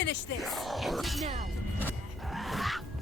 Finish this! End it now!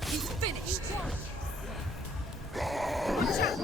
He's finished! Watch out!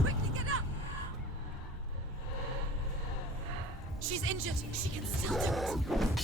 Quickly get up! She's injured! She can still do it!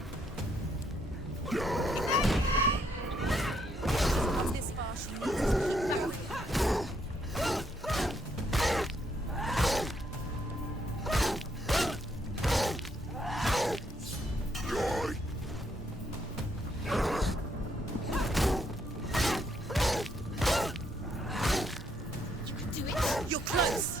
You're close!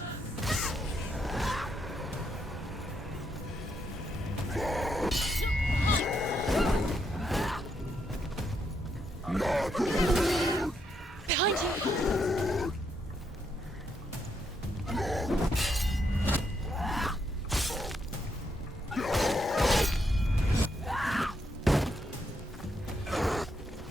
Behind you!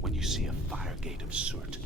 When you see a fire gate of Surt,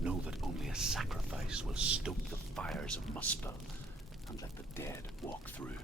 know that only a sacrifice will stoke the fires of Muspel and let the dead walk through.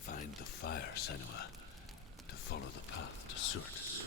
Find the fire, Senua, to follow the path to Surt.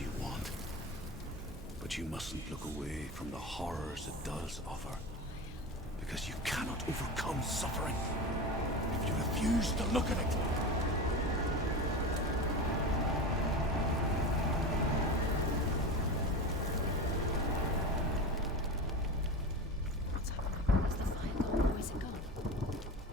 You want. But you mustn't look away from the horrors it does offer, because you cannot overcome suffering if you refuse to look at it. What's happening? Is the fire gone or is it gone?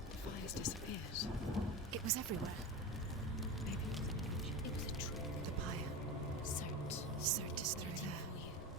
The fire's disappeared. It was everywhere. Maybe it was a trick. The pyre. Surt is through there.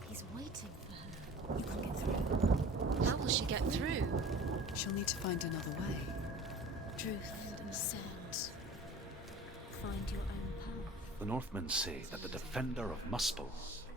He's waiting for her. You can't get through. How will she get through? She'll need to find another way. Truth and scent. Find your own path. The Northmen say that the defender of Muspel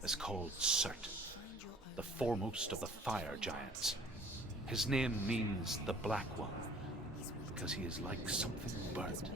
is called Surt, the foremost of the fire giants. His name means the Black One, because he is like something burnt,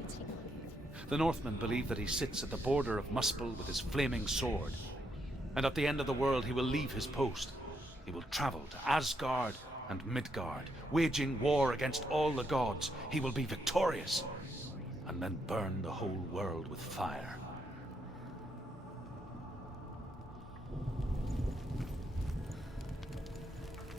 The Northmen believe that he sits at the border of Muspel with his flaming sword. And at the end of the world he will leave his post. He will travel to Asgard and Midgard, waging war against all the gods. He will be victorious, and then burn the whole world with fire.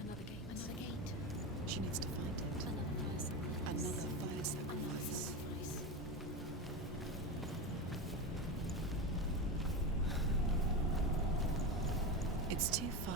Another gate. Another gate. She needs to find it. Another fire sacrifice. Another fire sacrifice. It's too far.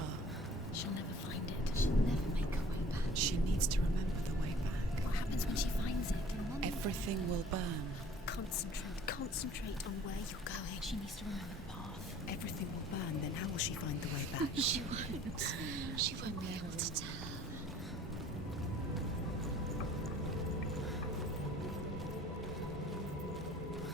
She'll never find it. She'll never make her way back. She needs to remember the way back. What happens when she finds it? In one Everything will burn. Concentrate. Concentrate on where you're going. She needs to remember the path. Everything will burn, then how will she find the way back? She won't. She won't be able to tell.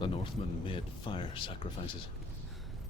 The Northmen made fire sacrifices,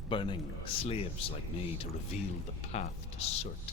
burning slaves like me to reveal the path to Surt.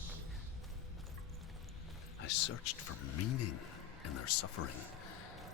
I searched for meaning in their suffering,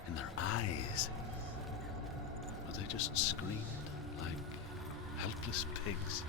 in their eyes, but they just screamed like helpless pigs.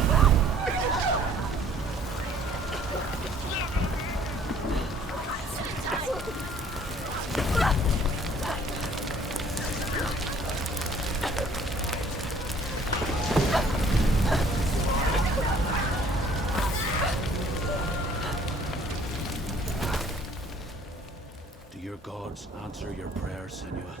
Gods answer your prayers, Senua.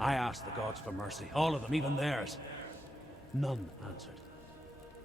I asked the gods for mercy, all of them, even theirs. None answered.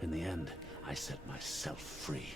In the end, I set myself free.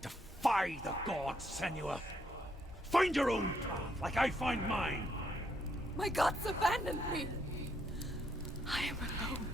Defy the gods, Senua! Find your own path, like I find mine! My gods abandoned me! I am alone.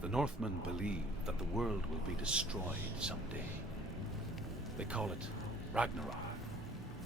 The Northmen believe that the world will be destroyed someday. They call it Ragnarok,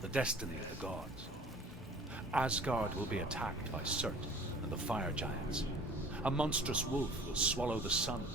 the destiny of the gods. Asgard will be attacked by Surt and the fire giants. A monstrous wolf will swallow the sun,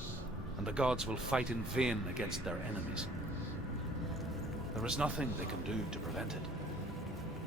and the gods will fight in vain against their enemies. There is nothing they can do to prevent it,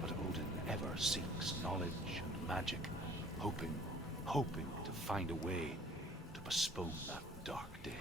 but Odin ever seeks knowledge and magic, hoping to find a way to postpone that dark day.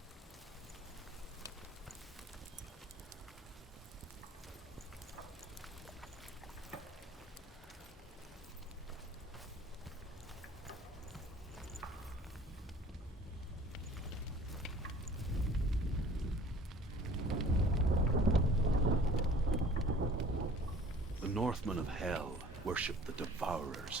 Northmen of Hell worship the Devourers,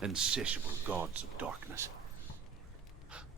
insatiable gods of darkness.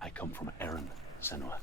I come from Erin, Senua,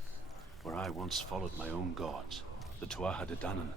where I once followed my own gods, the Tuatha De Danann.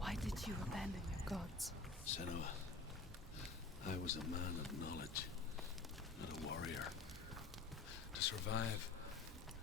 Why did you abandon your gods? Senua, I was a man of knowledge, not a warrior. To survive,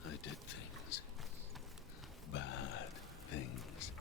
I did things. Bad things.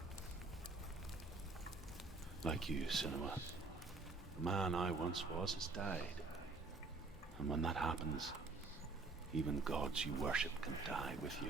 Like you, Senua. The man I once was has died. And when that happens, even gods you worship can die with you.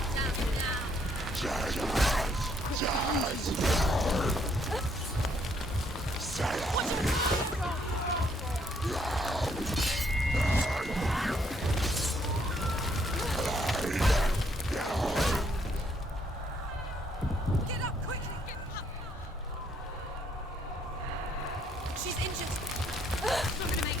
She's injured. She's not gonna make it.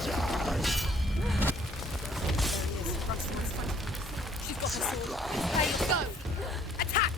There he is. Ruxin is fighting. She's got her sword. Blade, go! Attack!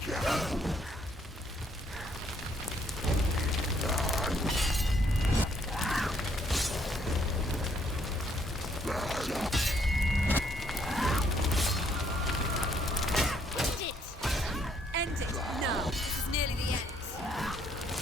End it! No! This is nearly the end.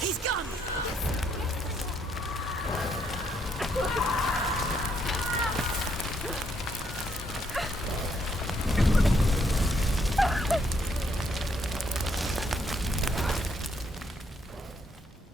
He's gone!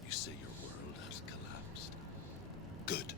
You say your world has collapsed. Good.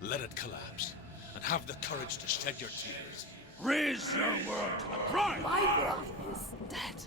Let it collapse. And have the courage to shed your tears. Raise your world to the prime! My world is dead.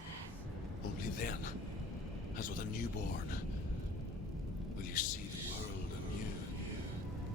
Only then, as with a newborn, will you see the world anew.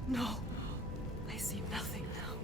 No. I see nothing now.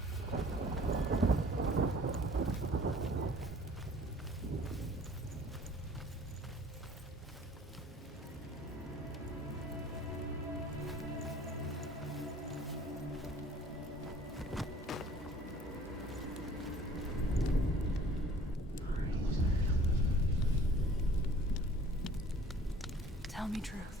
Tell me truth.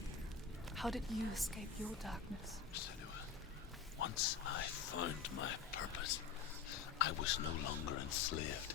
How did you escape your darkness? Senua, once I found my purpose, I was no longer enslaved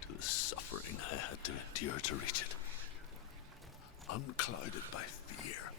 to the suffering I had to endure to reach it. Unclouded by fear,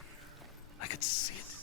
I could see it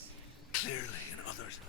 clearly in others.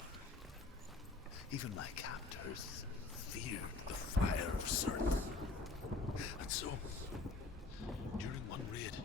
Even my captors feared the fire of Cert. And so, during one raid,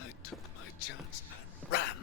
I took my chance and ran,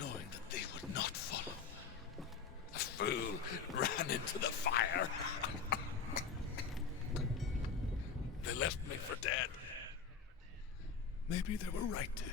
knowing that they would not follow. The fool ran into the fire. They left me for dead. Maybe they were right to.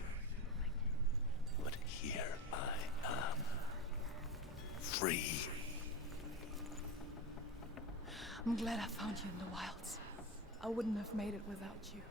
But here I am. Free. I'm glad I found you in the wilds. I wouldn't have made it without you.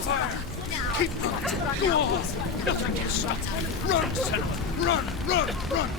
fire! Keep moving! Go on! Nothing can stop! Run, Senua! Run! Run! Run!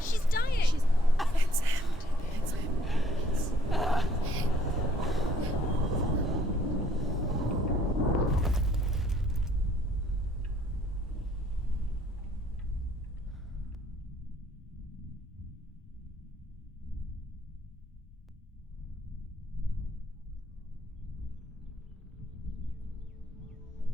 She's dying. It's him. It's him.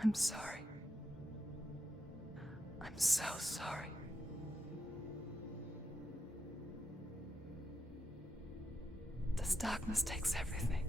I'm sorry. I'm so sorry. This darkness takes everything.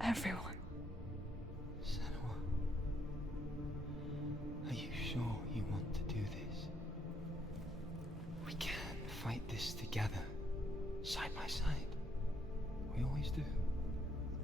Everyone. Senua, are you sure you want to do this? We can fight this together, side by side. We always do.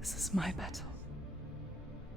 This is my battle.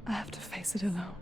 I have to face it alone,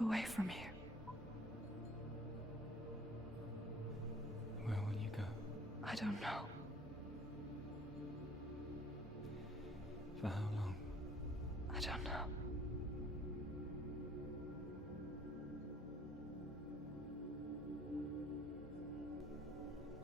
away from here. Where will you go? I don't know. For how long? I don't know.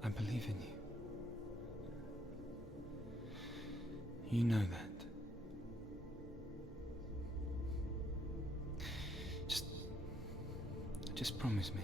I believe in you. You know that. Just promise me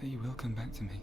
that you will come back to me.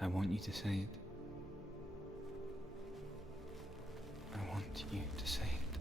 I want you to say it. I want you to say it.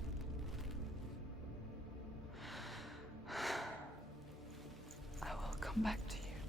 I will come back to you.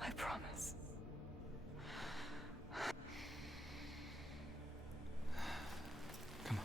I promise. Come on.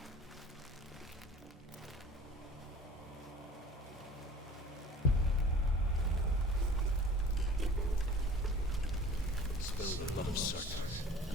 Spill the blood of Surt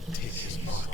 and take his mark,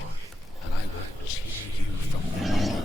and I will cheer you from the world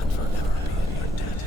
and forever be in your debt.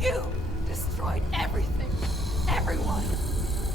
You destroyed everything, everyone,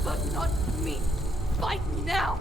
but not me. Fight me now.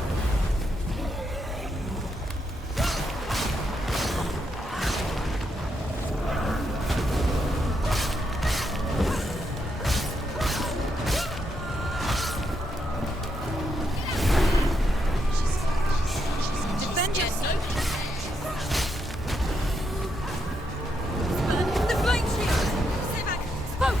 The flame shield! Stay back! Spoke!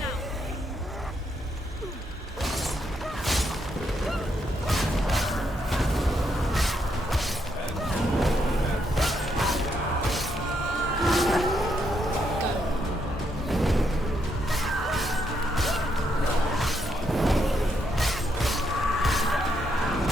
Now!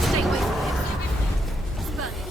Stay away from him! It's burning!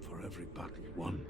For every battle won,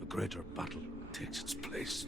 a greater battle takes its place.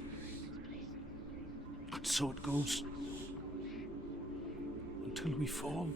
And so it goes. Until we fall.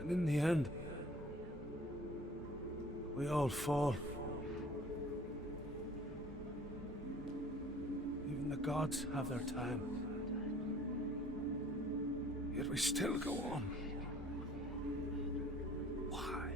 And in the end, we all fall. Even the gods have their time. Yet we still go on. Why?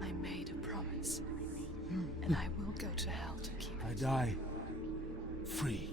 I made a promise, and I will go to hell to keep I it. die free,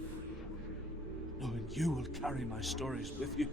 knowing you will carry my stories with you.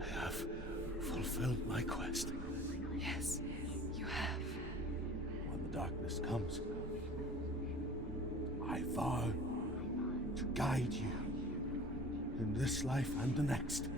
I have fulfilled my quest. Yes, you have. When the darkness comes, I vow to guide you in this life and the next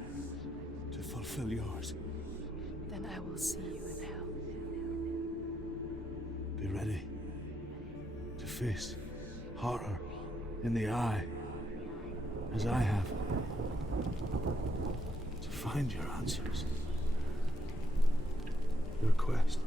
to fulfill yours. Then I will see you in hell. Be ready to face horror in the eye, as I have. To find your answers. Your quest.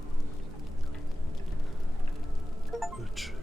Your truth.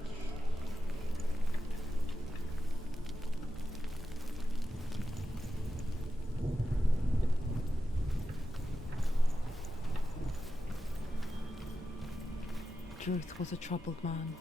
Druth was a troubled man.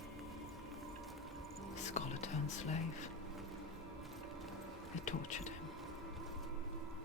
A scholar turned slave. They tortured him.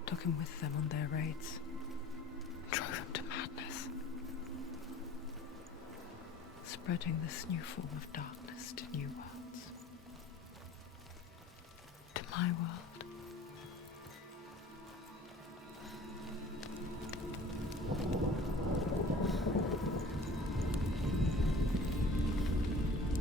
Took him with them on their raids. Drove him to madness. Spreading this new form of darkness to new worlds. To my world.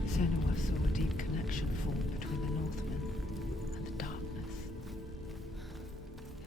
Senua saw a deep connection form between the Northmen and the darkness.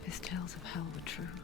If his tales of hell were true,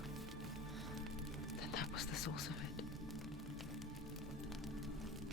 then that was the source of it.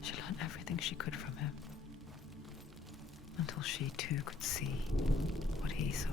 She learned everything she could from him, until she too could see what he saw.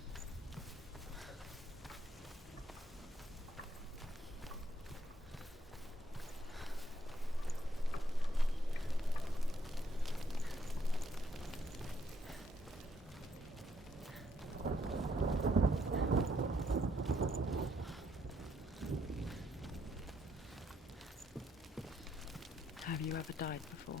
Have you ever died before?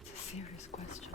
It's a serious question.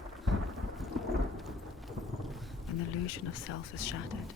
When the illusion of self is shattered,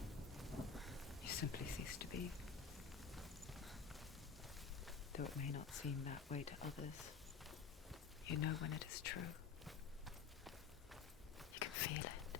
Though it may not seem that way to others, you know when it is true. You can feel it.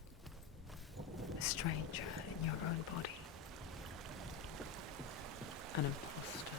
A stranger in your own body. An imposter.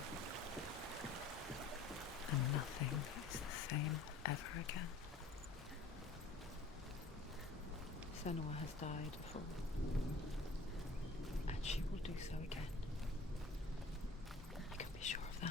And nothing is the same ever again. Senua has died before. And she will do so again. You can be sure of that.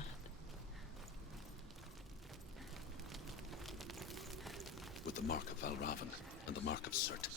With the mark of Valravan and the mark of Surt,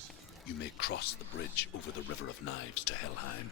you may cross the bridge over the River of Knives to Helheim.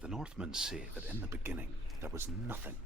The Northmen say that in the beginning there was nothing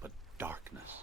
but darkness.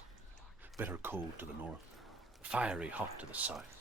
Bitter cold to the north, fiery hot to the south.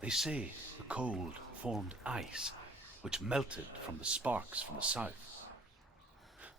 They say the cold formed ice, which melted from the sparks from the south.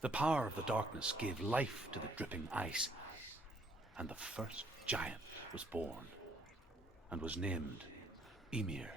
The power of the darkness gave life to the dripping ice, and the first giant was born, and was named Ymir.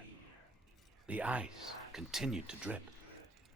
The ice continued to drip,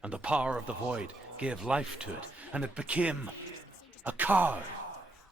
and the power of the void gave life to it, and it became a cow,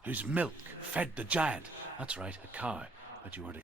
whose milk fed the giant. That's right, a cow. But you weren't.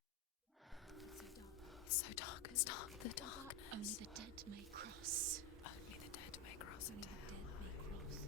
It's so dark, it's dark, the dark. Only the dead may cross. Only the dead may cross into Only the hell. dead may cross.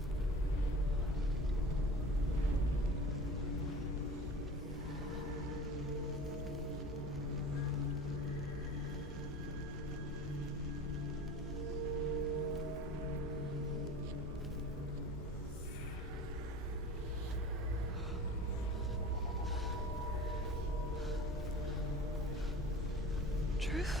Truth?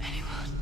Anyone?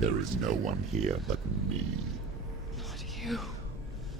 There is no one here but me. Not you.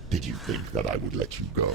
Did you think that I would let you go?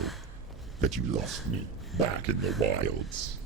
That you lost me back in the wilds?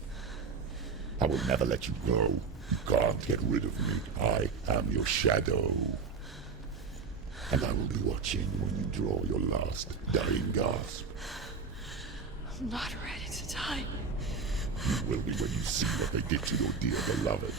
I will never let you go. You can't get rid of me. I am your shadow. And I will be watching when you draw your last dying gasp. I'm not ready to die. You will be when you see what they did to your dear beloved.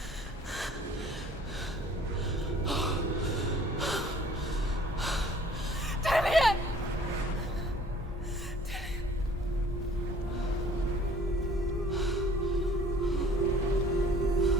Damien!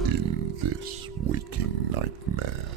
In this waking nightmare,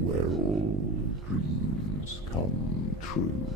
where all dreams come true,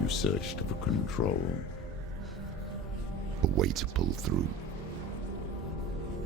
you searched for control, a way to pull through.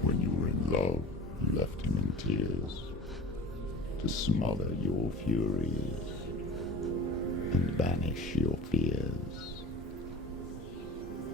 When you were in love, you left him in tears, to smother your furies and banish your fears.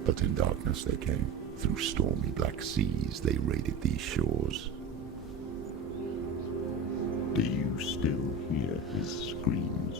But in darkness they came. Through stormy black seas they raided these shores. Do you still hear his screams?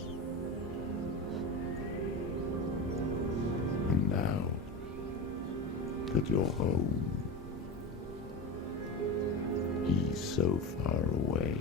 And now that you're home, he's so far away.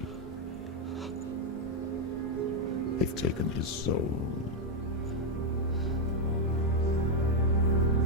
They've taken his soul.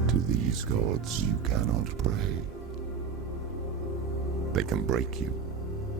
To these gods you cannot pray. They can break you,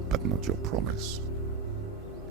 but not your promise.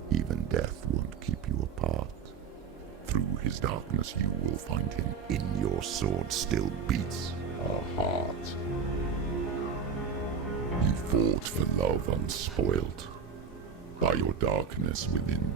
Even death won't keep you apart. Through his darkness you will find him. In your sword still beats a heart. You fought for love unspoilt by your darkness within.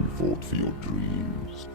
You fought for your dreams.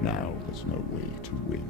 Now there's no way to win.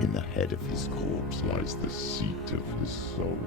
In the head of his corpse lies the seat of his soul.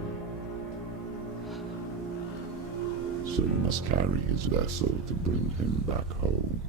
So you must carry his vessel to bring him back home.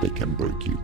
They can break you,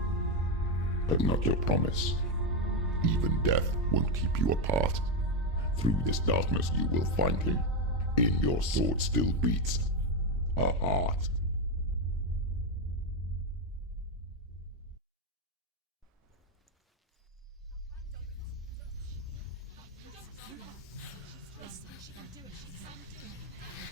but not your promise. Even death won't keep you apart. Through this darkness you will find him. In your sword still beats a heart.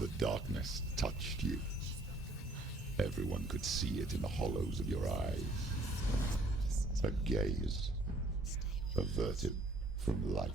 The darkness touched you. Everyone could see it in the hollows of your eyes. A gaze averted from life.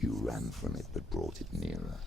You ran from it but brought it nearer.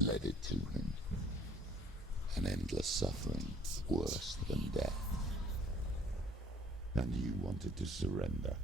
Led it to him. An endless suffering worse than death. And you wanted to surrender.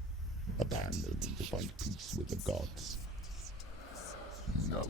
Abandon and to find peace with the gods. No.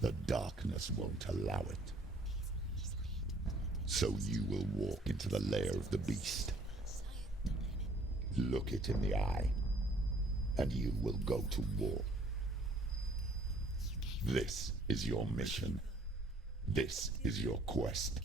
The darkness won't allow it. So you will walk into the lair of the beast. Look it in the eye, and you will go to war. This is your mission. This is your quest.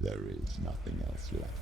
There is nothing else left.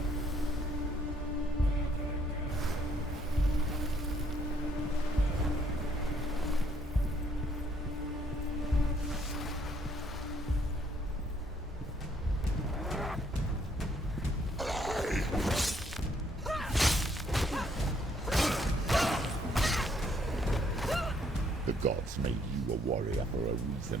The gods made you a warrior for a reason.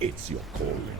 It's your calling.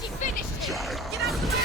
She finished him! Get out of the way!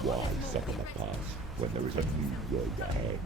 Why suffer the past when there is a new road ahead?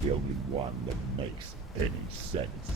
The only one that makes any sense.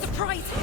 Surprise him!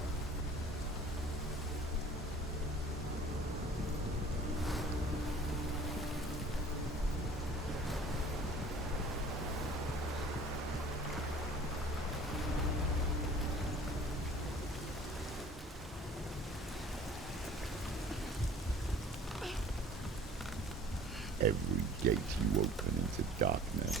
Every gate you open into darkness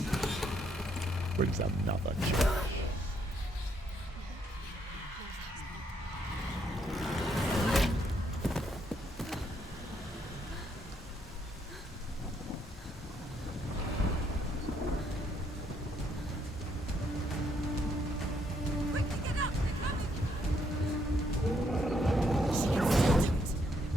brings another change. Quickly get up! They're coming!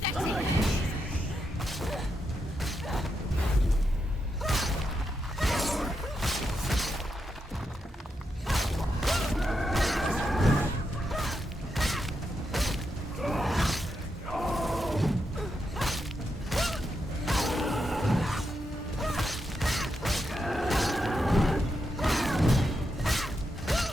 That's it!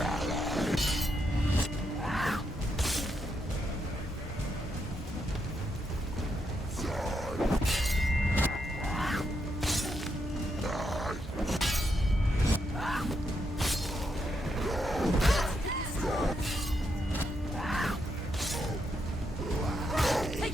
Take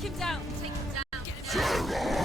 him down! Take him down! Get him down!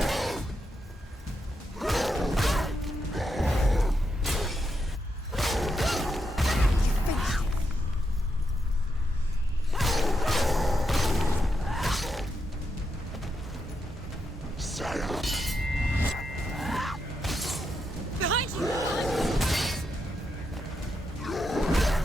Behind you!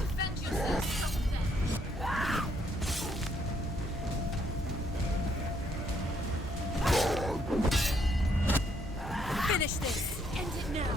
Defend yourself from them! Finish this! End it now!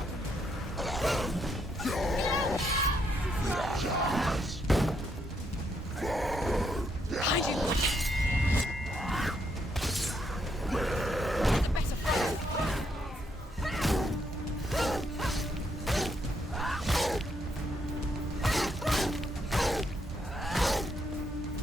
Behind you! The better fight!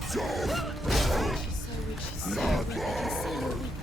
She's so weak, she's so weak. I can see you're weak.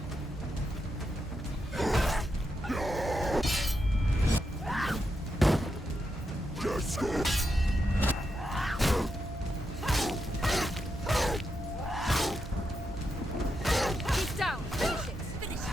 He's down! Finish it! Finish it!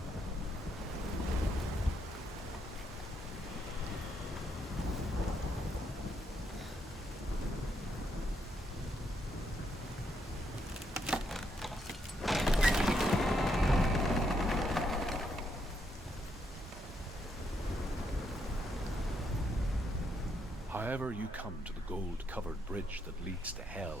However you come to the gold-covered bridge that leads to Hell,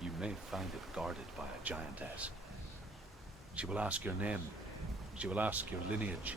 you may find it guarded by a giantess. She will ask your name. She will ask your lineage.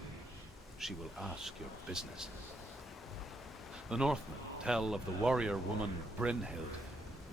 She will ask your business. The Northmen tell of the warrior woman Brynhild,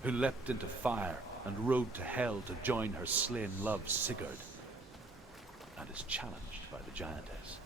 who leapt into fire and rode to Hell to join her slain love Sigurd, and is challenged by the giantess.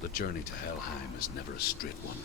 The journey to Helheim is never a straight one.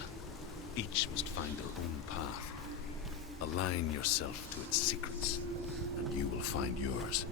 Each must find their own path. Align yourself to its secrets, and you will find yours.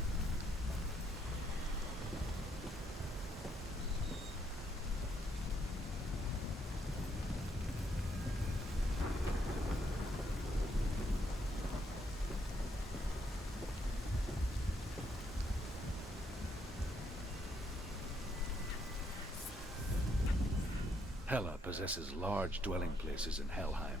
Hela possesses large dwelling places in Helheim.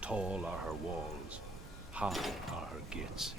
Tall are her walls, high are her gates.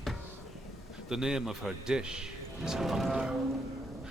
The name of her dish is hunger.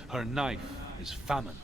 Her knife is famine.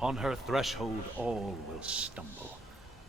On her threshold all will stumble.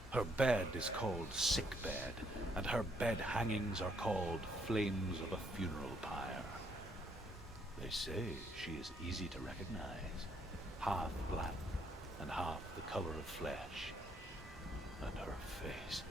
Her bed is called sick bed, and her bed hangings are called flames of a funeral pyre. They say she is easy to recognize, half black and half the color of flesh, and her face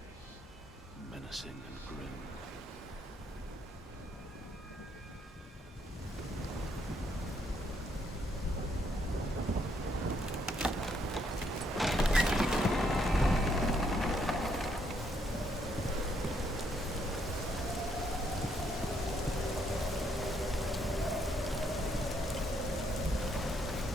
menacing and grim.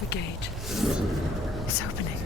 The gate. It's opening.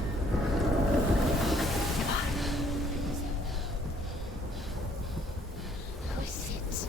Who is it?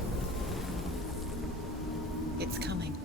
It's coming.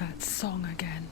That song again.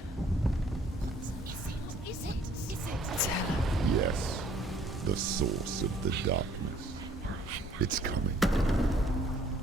Is it? Is it? Is it? It's Hela. Yes, the source of the darkness. It's coming.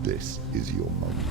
This is your moment.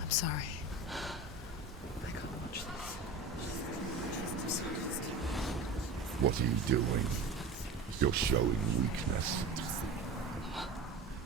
I'm sorry. I can't watch this. What are you doing? You're showing weakness.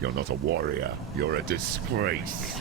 You're not a warrior. You're a disgrace.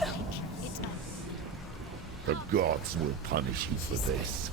The gods will punish you for this.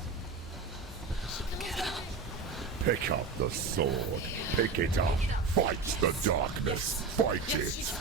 Pick up the sword. Pick it up. Fight the darkness. Fight it.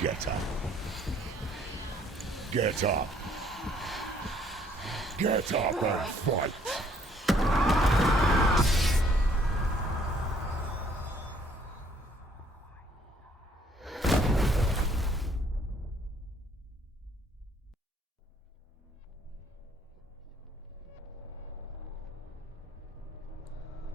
Get up. Get up. Get up and fight.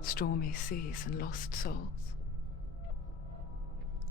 Stormy seas and lost souls.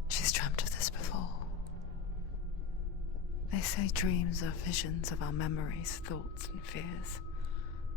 She's dreamt of this before. They say dreams are visions of our memories, thoughts, and fears,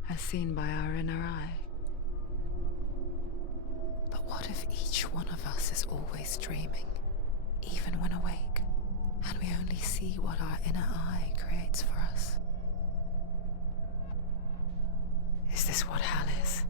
as seen by our inner eye. But what if each one of us is always dreaming, even when awake, and we only see what our inner eye creates for us? Is this what hell is?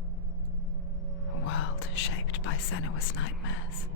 A world shaped by Senua's nightmares.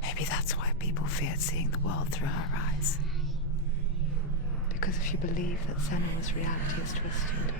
Maybe that's why people feared seeing the world through her eyes. Because if you believe that Senua's reality is twisted,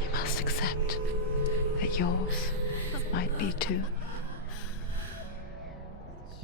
you must accept that yours might be too.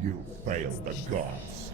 You failed the gods.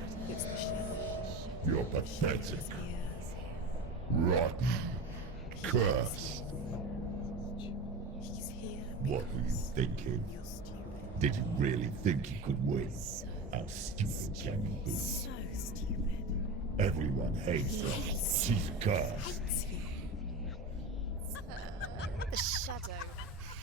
You're pathetic. Rotten. Cursed. What were you thinking? Did you really think you could win? How stupid can you be? So stupid. Everyone hates her. She's cursed. The shadow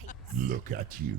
hates. Look at you.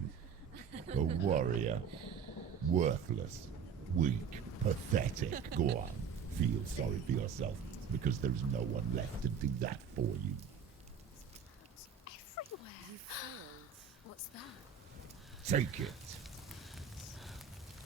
A warrior. Worthless. Weak. Pathetic. Go on. Feel sorry for yourself, because there's no one left to do that for you. Everywhere. You failed. What's that? Take it.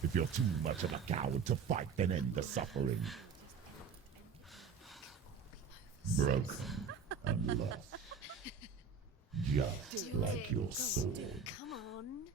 If you're too much of a coward to fight, then end the suffering. Broken and lost. Just like your sword. Come on.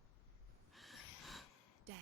Dare.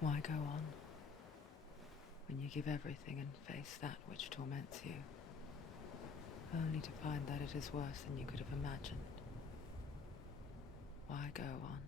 Why go on when you give everything and face that which torments you, only to find that it is worse than you could have imagined? Why go on?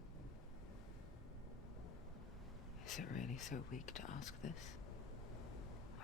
Is it really so weak to ask this?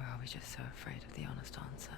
Or are we just so afraid of the honest answer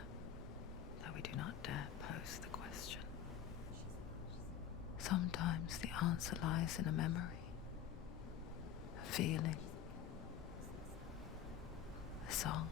that we do not dare pose the question? Sometimes the answer lies in a memory, a feeling. A song.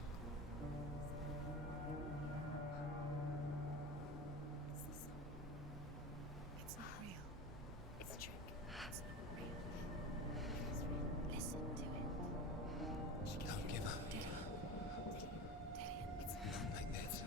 It's not real. It's a trick. It's not real. It is real. Listen to it. She Don't give up. Dillian, it's Not like this.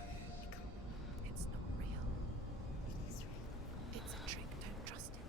It's not real. It is real. It's a trick. Don't trust it.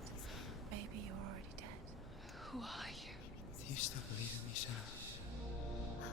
Maybe you're already dead. Who are you? Do you still believe in me, Senua? No,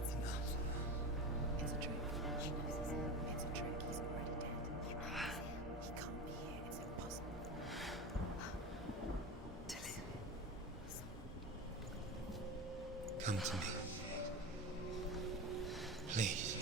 it's Enough. It's a trick. She knows it's him. It's a trick. He's already dead. He can't be here. It's impossible. Come to me. Please.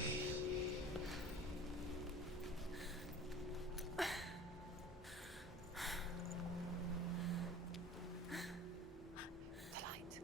The light.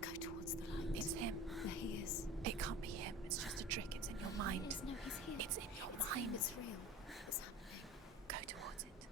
Go towards the light. It's him. There he is. It can't be him. It's just a trick. It's in your mind. Yes, no, he's here. It's in your It's mind. him, it's real. What's happening? Go towards it.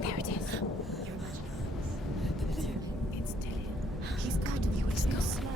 There it is. You're imagining. It's Dillian. He's gone. You were so slow.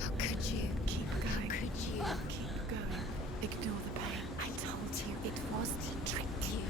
How could you? Keep going. How could you? Keep going. Ignore the pain. I told you it was to trick you.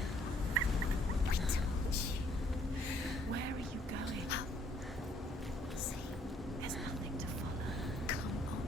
I told you. Where are you going? See, There's nothing to follow. come on.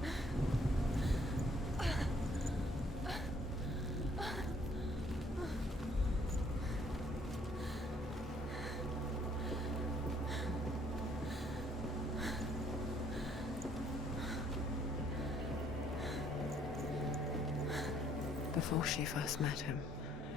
Before she first met him,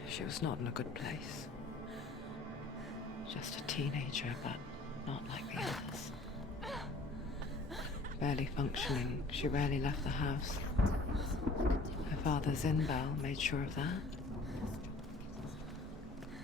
she was not in a good place. Just a teenager, but not like the others. Barely functioning, she rarely left the house. Her father's in-bell made sure of that.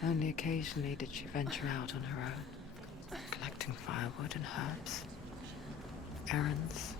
Only occasionally did she venture out on her own, collecting firewood and herbs. Errands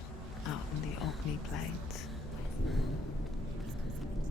out in the Orkney Plains.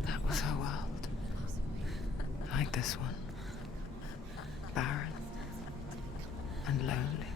That was her world. Like this one. Barren and lonely.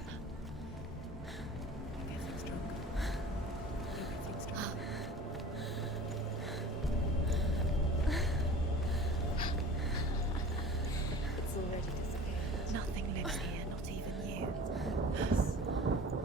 Getting stronger. Everything's stronger. It's already disappeared. Nothing lives here, not even you.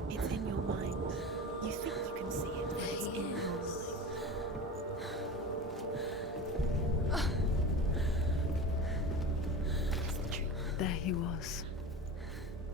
It's in your mind. You think you can see it, but it's in your mind. There he was,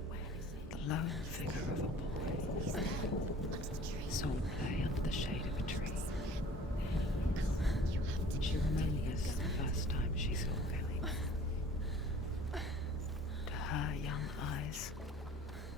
Where is it? the lone figure of a boy. He's there, under the tree. Sword play under the shade of a tree. You have to She remembers the first time she saw him. To her young eyes,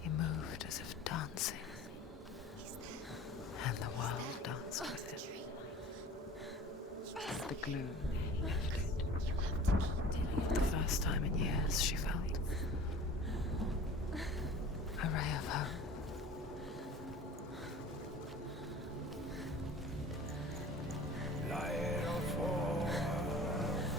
he moved as if dancing, and the world danced with him. The gloom lifted. For the first time in years, she felt a ray of hope.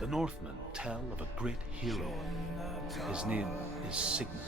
The Northmen tell of a great hero. His name is Sigmund.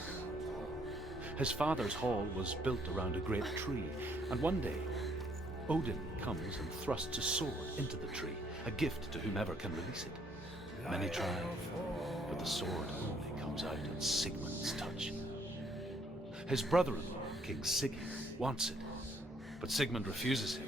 His father's hall was built around a great tree, and one day, Odin comes and thrusts a sword into the tree, a gift to whomever can release it. Many try, but the sword only comes out at Sigmund's touch. His brother-in-law, King Siggeir, wants it, but Sigmund refuses him,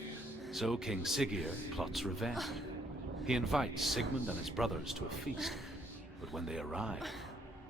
so King Siggeir plots revenge. He invites Sigmund and his brothers to a feast, but when they arrive,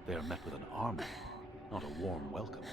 they are met with an army, not a warm welcome.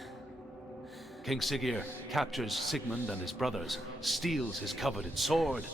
King Siggeir captures Sigmund and his brothers, steals his coveted sword,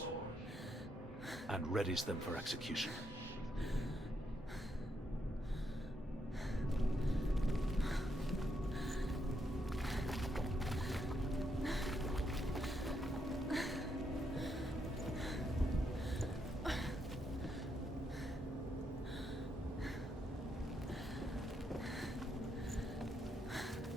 and readies them for execution.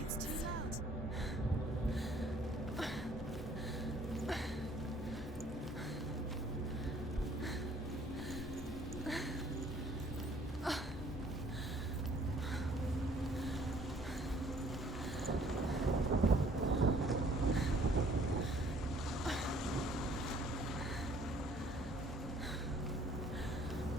It's too loud.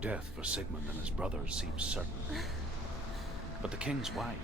Death for Sigmund and his brothers seems certain. But the king's wife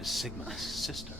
is Sigmund's sister,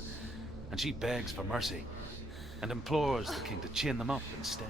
and she begs for mercy and implores the king to chain them up instead.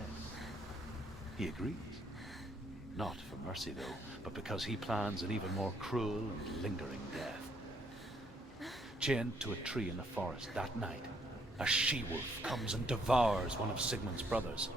He agrees. Not for mercy, though, but because he plans an even more cruel and lingering death. Chained to a tree in the forest that night, a she-wolf comes and devours one of Sigmund's brothers.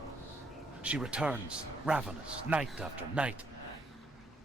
She returns, ravenous, night after night,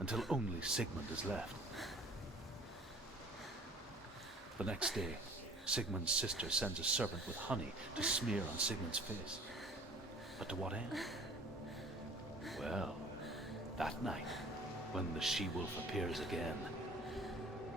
until only Sigmund is left. The next day, Sigmund's sister sends a servant with honey to smear on Sigmund's face. But to what end? Well, that night, when the she-wolf appears again,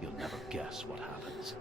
you'll never guess what happens.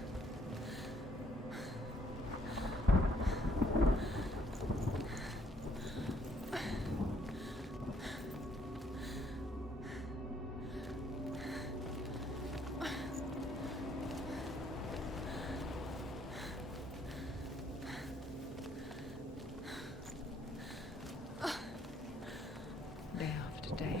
Day after day,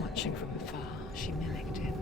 watching from afar, she mimicked him,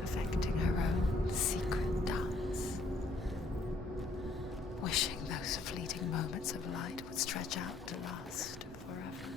perfecting her own secret dance, wishing those fleeting moments of light would stretch out to last forever.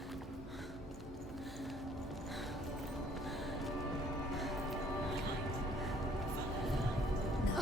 No.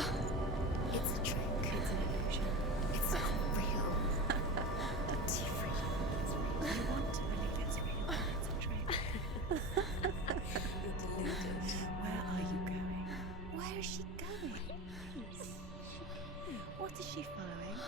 It's a trick. It's an illusion. It's not real. But you want to believe it's real, but it's a trick. You're deluded. Where are you going? Where is she going? What is she following?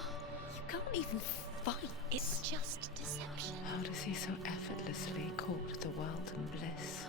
You can't even the world and bliss.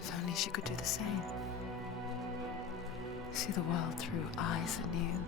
If only she could do the same. See the world through eyes anew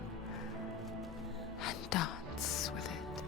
and dance with it,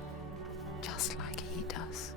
just like he does.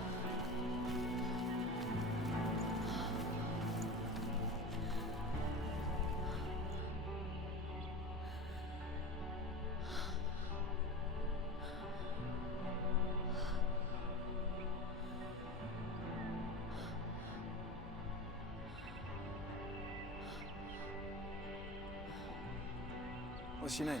What's your name?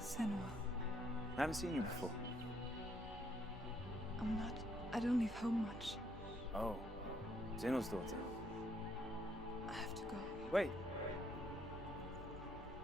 Senua. I haven't seen you before. I don't leave home much. Oh, Zenua's daughter. I have to go. Wait.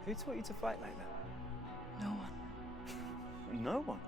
Who taught you to fight like that? No one. No one?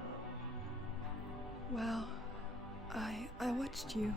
Well, I watched you,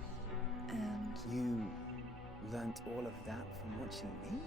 and You learnt all of that from watching me?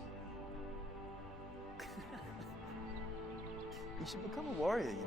You should become a warrior, you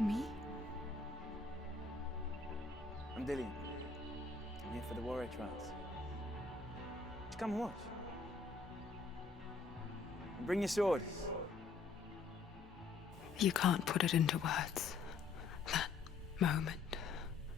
know. me? I'm Dillian. I'm here for the warrior trials. Just come and watch. And bring your sword. You can't put it into words. That moment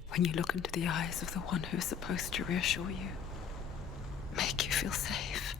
when you look into the eyes of the one who's supposed to reassure you, make you feel safe.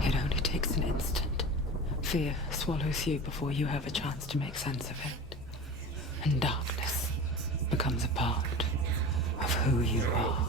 It only takes an instant. Fear swallows you before you have a chance to make sense of it. And darkness becomes a part of who you are.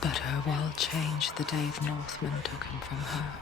But her world changed the day the Northmen took him from her.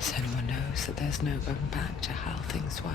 Senua knows that there's no going back to how things were.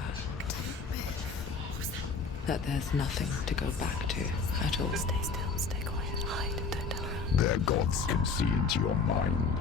That there's nothing to go back to at all. Stay still, stay quiet, hide, don't tell her. Their gods can see into your mind.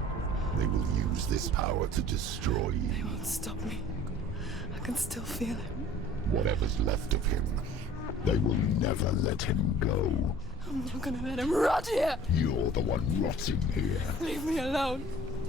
They will use this power to destroy you. They won't stop me. I can still feel him. Whatever's left of him, they will never let him go. I'm not gonna let him rot here. You're the one rotting here. Leave me alone.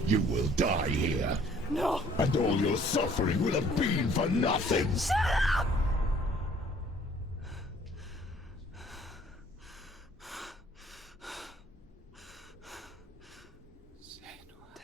You will die here. No. And all your suffering will have been for nothing. Shut up!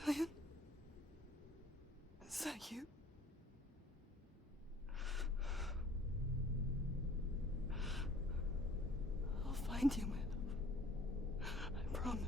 Dillian? Is that you? I'll find you, my love. I promise.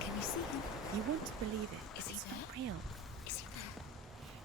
Can you see him? You want to believe it. Is he not real? Is he there?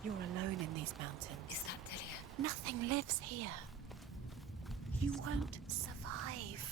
You're alone in these mountains. Is that Dillian? Nothing lives here. You won't survive.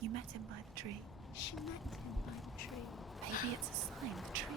You met him by the tree. She met him by the tree. Maybe it's a sign, the tree.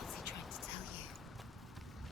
What's he trying to tell you?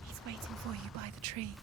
He's waiting for you by the tree.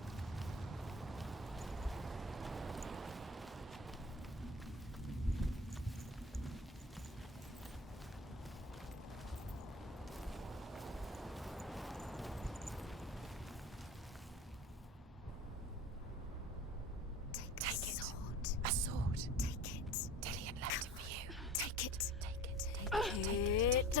Take the sword. A sword. Take it. Dillian left it for you. Take it. Take it. Take it. Take it.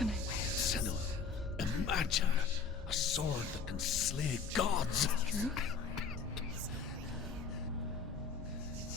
happening? Senua, imagine a sword that can slay gods.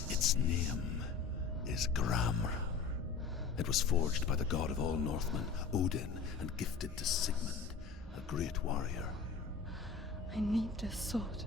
Its name is Gramr. It was forged by the god of all Northmen, Odin, and gifted to Sigmund, a great warrior. I need this sword.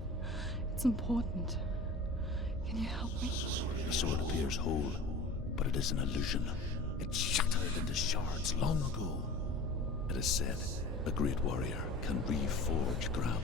It's important. Can you help me? The sword appears whole, but it is an illusion. It shattered into shards long ago. It is said a great warrior can reforge Gramr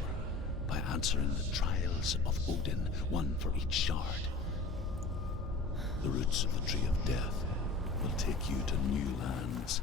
by answering the trials of Odin, one for each shard. The roots of the Tree of Death will take you to new lands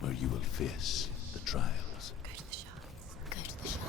where you will face the trials. Go to the shard. Go to the shard.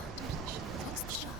Fix the shard.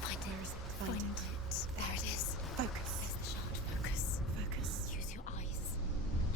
Find it. Find it. There it is. Focus. There's the shard. Focus. Focus. Use your eyes.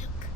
Look.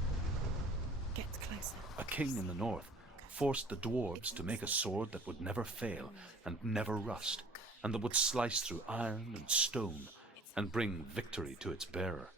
Get closer. A king in the north forced the dwarves to make a sword that would never fail and never rust, and that would slice through iron and stone and bring victory to its bearer.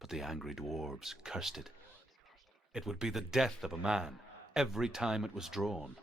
But the angry dwarves cursed it. It would be the death of a man every time it was drawn,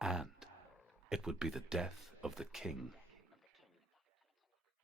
and it would be the death of the king.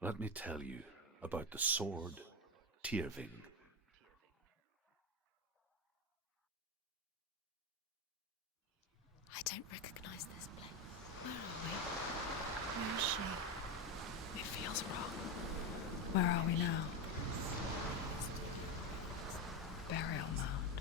Let me tell you about the sword Tyrving. I don't recognize this place. Where are we? Where is she? It feels wrong. Where are we now? Burial mound.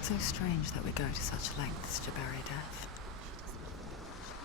So strange that we go to such lengths to bury death.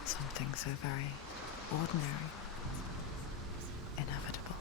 Something so very ordinary, inevitable.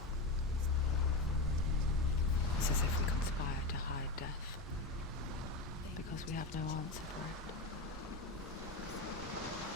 It's as if we conspire to hide death, because we have no answer for it.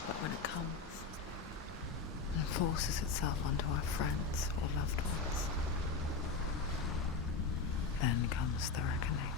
But when it comes and forces itself onto our friends or loved ones, then comes the reckoning.